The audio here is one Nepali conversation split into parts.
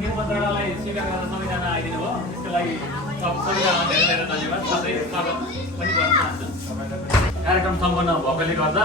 निमन्त्रणालाई स्वीकार गर्न सबैजना आइदिनु भयो त्यसको लागि सबैजना धेरै धेरै धन्यवाद साथै स्वागत पनि गर्न चाहन्छु कार्यक्रम सम्पन्न भएकोले गर्दा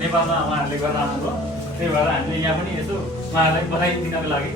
नेपालमा उहाँहरूले गर्न आउनुभयो त्यही भएर हामीले यहाँ पनि यसो उहाँहरूलाई बधाई दिनको लागि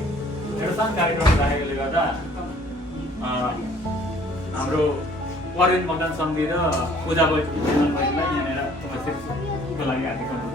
एउटा सानो कार्यक्रम राखेकोले गर्दा हाम्रो पर्यटन मतदान समिति र पूजा बहिनीलाई यहाँनिर उपस्थितको लागि हार्दिक अनुरोध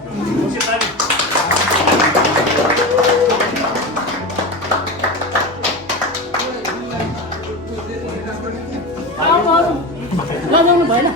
नजाउनु भएन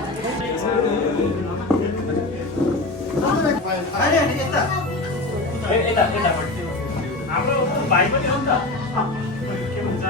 हाम्रो भाइ पनि हो नि त के भन्छ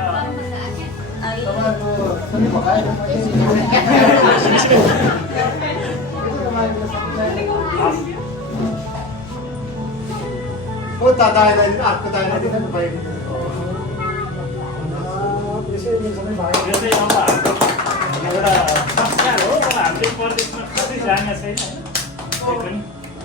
एउटा संस्कार हो हामीले परदेशमा कतै जाने छैन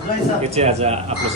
यो चाहिँ आज आफ्नो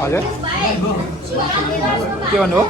हजुर के भन्नु हो